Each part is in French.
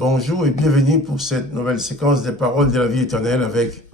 Bonjour et bienvenue pour cette nouvelle séquence des paroles de la vie éternelle avec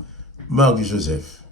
Marc Joseph.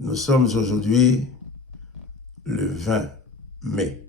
Nous sommes aujourd'hui le 20 mai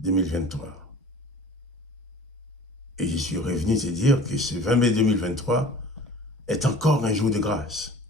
2023. Et je suis revenu te dire que ce 20 mai 2023 est encore un jour de grâce,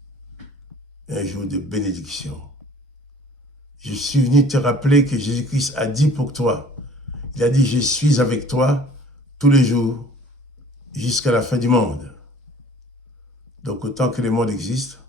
un jour de bénédiction. Je suis venu te rappeler que Jésus-Christ a dit pour toi, il a dit « Je suis avec toi » tous les jours, jusqu'à la fin du monde. Donc, autant que le monde existe,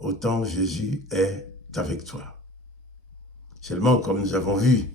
autant Jésus est avec toi. Seulement, comme nous avons vu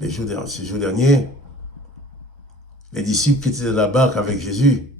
ces jours derniers, les disciples qui étaient dans la barque avec Jésus,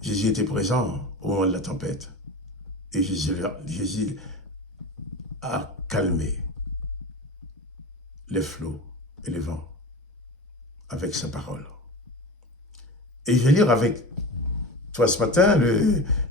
Jésus était présent au moment de la tempête. Et Jésus a calmé les flots et les vents avec sa parole. Et je vais lire avec toi ce matin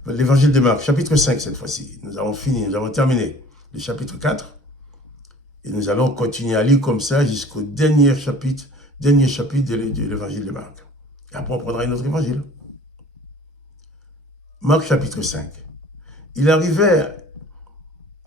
l'évangile de Marc, chapitre 5 cette fois-ci. Nous avons fini, nous avons terminé le chapitre 4. Et nous allons continuer à lire comme ça jusqu'au dernier chapitre de l'évangile de Marc. Et après on prendra un autre évangile. Marc chapitre 5. Il arrivait,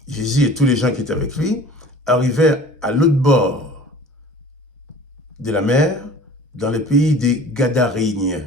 Jésus et tous les gens qui étaient avec lui, arrivaient à l'autre bord de la mer, dans le pays des Gadaréniens.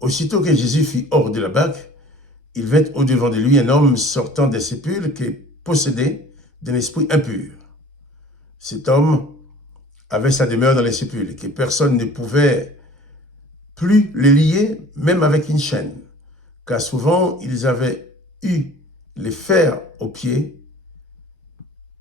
Aussitôt que Jésus fut hors de la barque, il vint au-devant de lui un homme sortant des sépulcres et possédé d'un esprit impur. Cet homme avait sa demeure dans les sépulcres et personne ne pouvait plus le lier, même avec une chaîne, car souvent ils avaient eu les fers aux pieds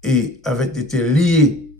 et avaient été liés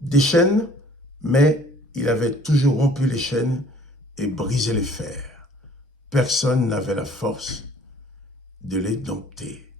des chaînes, mais il avait toujours rompu les chaînes et brisé les fers. Personne n'avait la force de les dompter.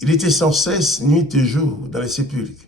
Il était sans cesse, nuit et jour, dans les sépulcres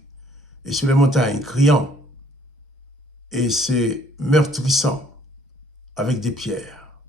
et sur les montagnes, criant et se meurtrissant avec des pierres.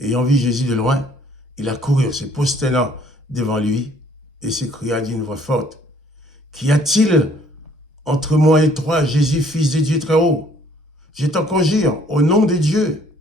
Ayant vu Jésus de loin, il accourut, se prosternant devant lui et s'écria d'une voix forte, « Qu'y a-t-il entre moi et toi, Jésus, fils de Dieu très haut? Je t'en conjure, au nom de Dieu,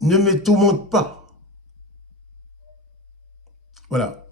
ne me tourmente pas. » Voilà.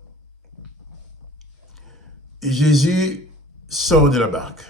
Et Jésus sort de la barque.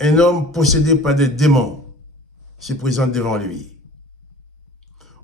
Un homme possédé par des démons se présente devant lui.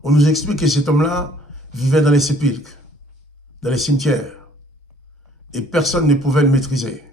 On nous explique que cet homme-là vivait dans les sépulcres, dans les cimetières, et personne ne pouvait le maîtriser.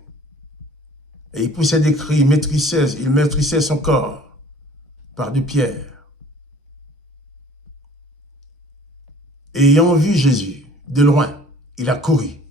Et il poussait des cris, il maîtrisait son corps par des pierres. Et ayant vu Jésus de loin, il a couru,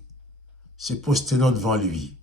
se prosternant devant lui.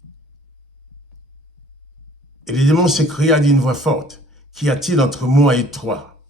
Et les démons s'écria d'une voix forte, « Qu'y a-t-il entre moi et toi?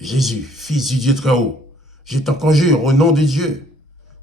Jésus, fils du Dieu très haut, je t'en conjure au nom de Dieu,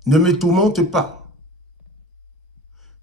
ne me tourmente pas. »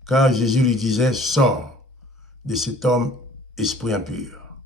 Car Jésus lui disait, « Sors de cet homme, esprit impur. »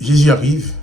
Jésus arrive.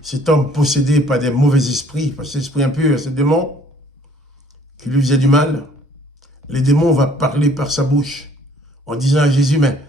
Cet homme possédé par des mauvais esprits, par cet esprit impur, ces démons qui lui faisaient du mal, les démons vont parler par sa bouche en disant à Jésus, « Mais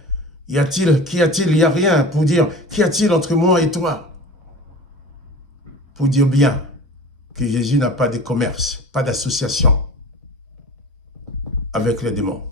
qu'y a-t-il? Il n'y a rien pour dire, qu'y a-t-il entre moi et toi? » Pour dire bien que Jésus n'a pas de commerce, pas d'association avec les démons.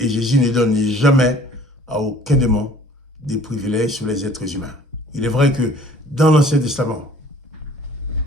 Et Jésus ne donne jamais à aucun démon des privilèges sur les êtres humains. Il est vrai que dans l'Ancien Testament,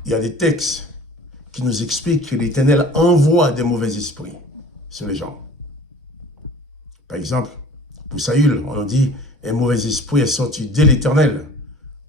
il y a des textes qui nous expliquent que l'Éternel envoie des mauvais esprits sur les gens. Par exemple, pour Saül, on dit « Un mauvais esprit est sorti de l'Éternel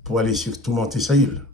pour aller tourmenter Saül. »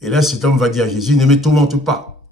Et là, cet homme va dire à Jésus, « Ne me tourmente pas. »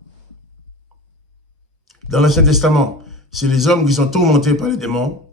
Dans l'Ancien Testament, c'est les hommes qui sont tourmentés par les démons.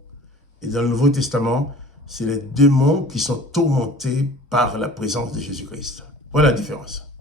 Et dans le Nouveau Testament, c'est les démons qui sont tourmentés par la présence de Jésus-Christ. Voilà la différence.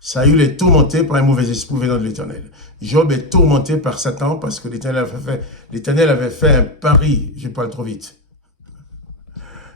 Saül est tourmenté par un mauvais esprit venant de l'Éternel. Job est tourmenté par Satan parce que l'Éternel avait fait un pari. Je parle trop vite.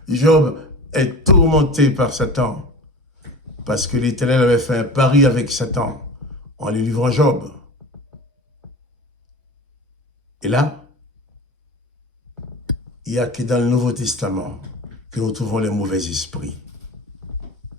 Job est tourmenté par Satan parce que l'Éternel avait fait un pari avec Satan en lui livrant Job. Et là, il n'y a que dans le Nouveau Testament que nous trouvons les mauvais esprits,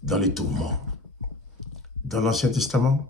dans les tourments. Dans l'Ancien Testament,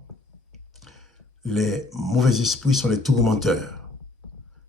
les mauvais esprits sont les tourmenteurs.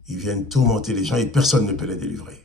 Ils viennent tourmenter les gens et personne ne peut les délivrer.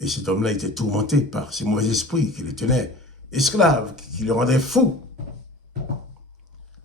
Et cet homme-là était tourmenté par ces mauvais esprits qui les tenaient esclaves, qui le rendaient fou.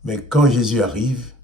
Mais quand Jésus arrive,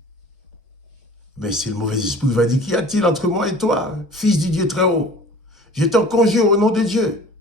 c'est le mauvais esprit qui va dire, qu'y a-t-il entre moi et toi, fils du Dieu très haut? Je t'en conjure au nom de Dieu,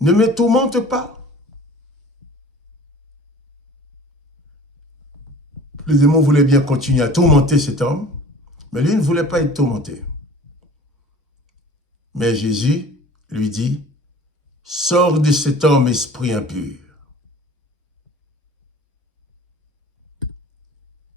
ne me tourmente pas. Le démon voulait bien continuer à tourmenter cet homme, mais lui ne voulait pas être tourmenté. Mais Jésus lui dit, sors de cet homme, esprit impur.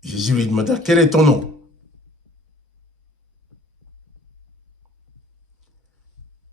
Jésus lui demanda, quel est ton nom?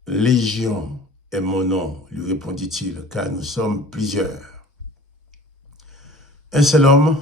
Légion est mon nom, lui répondit-il, car nous sommes plusieurs. Un seul homme,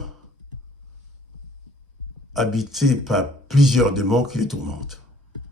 habité par plusieurs démons qui le tourmentent.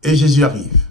Et Jésus arrive.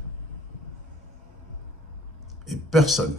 Et personne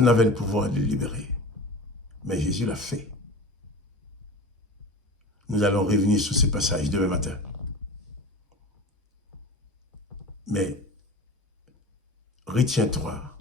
n'avait le pouvoir de le libérer. Mais Jésus l'a fait. Nous allons revenir sur ces passages demain matin. Mais retiens-toi,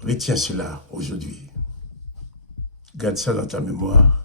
retiens cela aujourd'hui. Garde ça dans ta mémoire.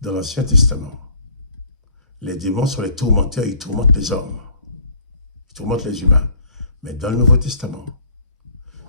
Dans l'Ancien Testament, les démons sont les tourmenteurs, ils tourmentent les hommes. Ils tourmentent les humains. Mais dans le Nouveau Testament,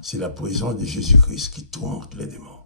c'est la présence de Jésus-Christ qui tourmente les démons.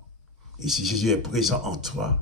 Et si Jésus est présent en toi,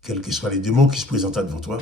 quels que soient les démons qui se présentent devant toi,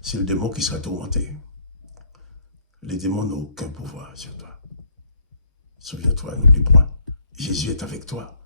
c'est le démon qui sera tourmenté. Les démons n'ont aucun pouvoir sur toi. Souviens-toi, n'oublie point, Jésus est avec toi.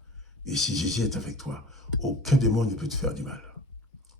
Et si Jésus est avec toi, aucun démon ne peut te faire du mal.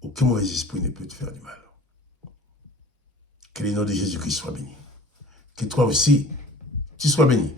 Aucun mauvais esprit ne peut te faire du mal. Que le nom de Jésus-Christ soit béni. Que toi aussi, tu sois béni.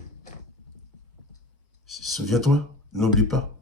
Souviens-toi, n'oublie pas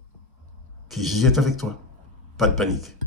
que Jésus est avec toi. Pas de panique.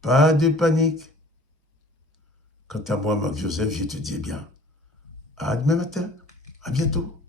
Pas de panique. Quant à moi, Marc Joseph, je te dis bien, à demain matin, à bientôt.